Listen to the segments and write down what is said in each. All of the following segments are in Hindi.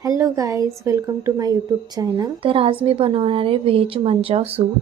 Hello guys, welcome to my YouTube channel. तर आज मी बनवणार आहे व्हेज मंचाव सूप.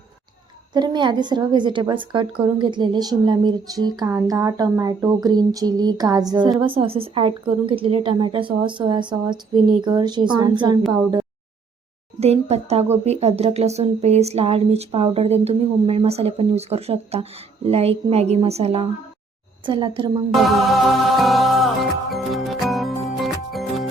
तर मी आधी सर्व व्हेजिटेबल्स कट करून घेतलेले, शिमला मिरची, कांदा, टोमॅटो, ग्रीन चिली, गाजर, सर्व सॉसेस ॲड करून घेतलेले. Tomato sauce, soya sauce, vinegar, schezwan powder, then पत्ता गोबी, अद्रक लसूण पेस्ट, लाल मिर्च पावडर. देन तुम्ही होममेड मसाले पण यूज करू शकता, लाईक मॅगी मसाला. चला तर मग बघूया.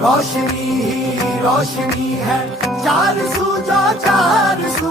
रोशनी ही रोशनी है, चार सू जो चार सू,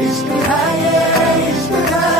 इश्क है ये इश्क है,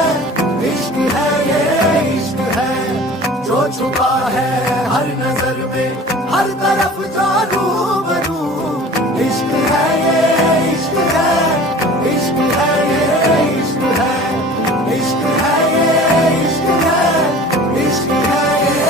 इश्क है ये इश्क है, जो छुपा है हर नजर में, हर तरफ जो रूबरू, इश्क है ये इश्क है, इश्क है ये इश्क है, इश्क है ये इश्क है, इश्क है ये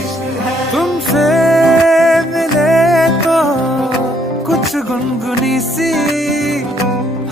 इश्क है. तुमसे गुनगुनी सी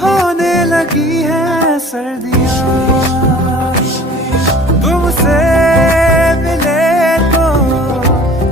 होने लगी है सर्दियाँ, तुमसे मिले तो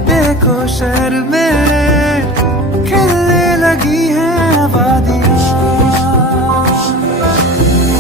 देखो शहर में खिलने लगी है वादियाँ.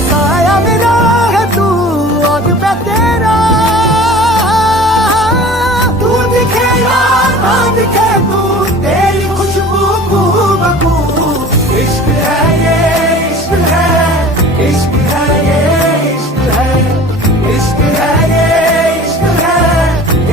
साया मेरा है तू और मैं तेरा, तू दिखे या ना दिखे तू, तेरी खुशबू इश्क है ये इश्क है, इश्क है ये इश्क है, इश्क है ये इश्क है,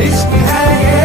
इश्क है ये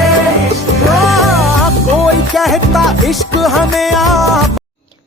इश्क है. कोई कहता इश्क हमें आप.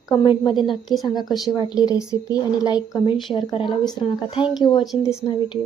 कमेंटमध्ये नक्की सांगा कशी वाटली रेसिपी, आणि लाईक कमेंट शेअर करायला विसरू नका. Thank you watching this my video.